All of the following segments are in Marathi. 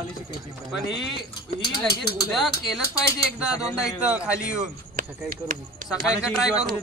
पण ही लगेच उद्या केलंच पाहिजे एकदा दोनदा इथं खाली येऊन. सकाळी ट्राय करू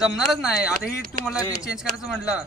जमणारच नाही. आता ही तू मला चेंज करायचं म्हटलं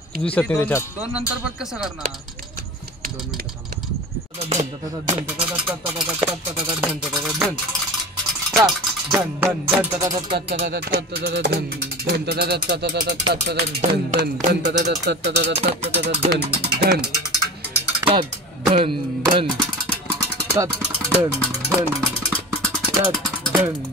2 नंतर पण कसं करणार. 2 मिनिटं थांबा.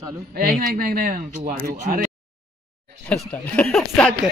चालू नाही तू वाजव. अरे स्टार्ट कर.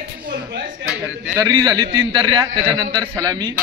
तर्री झाली 3 तर्ऱ्या त्याच्यानंतर सलामी.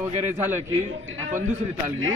वगैरे झालं की आपण दुसरी ताल घेऊ.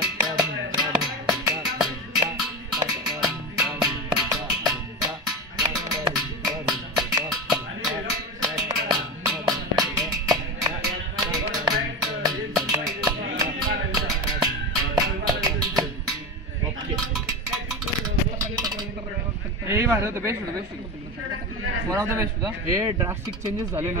हे ड्रास्टिक चेंजेस झाले ना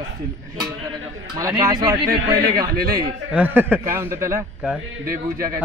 असतील. मला असं वाटतंय पहिले घालेले काय म्हणतात त्याला देबूजा काय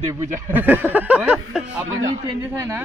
देबूजा. आपण ही चेंजेस आहे ना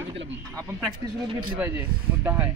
आपण प्रॅक्टिस रोज घेतली पाहिजे. मुद्दा आहे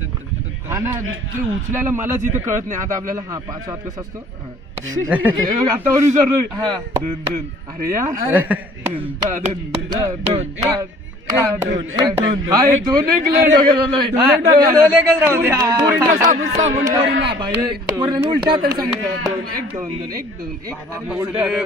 हा ना. ते उचलायला मलाच इथं कळत नाही. आता आपल्याला 5 हात कसं असतो आता विचारलो. अरे यार 2 1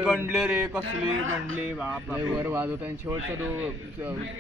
गणले रे कसले गणले वर वाजवता. आणि शेवटचा तो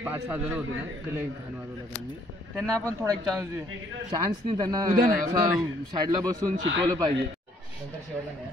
5,000 होते ना त्याला एक घाण वाजवला त्यांनी. त्यांना आपण थोडा एक चान्स देऊ. चान्स नाही त्यांना साईडला बसून शिकवलं पाहिजे. नंतर शेवटला नाही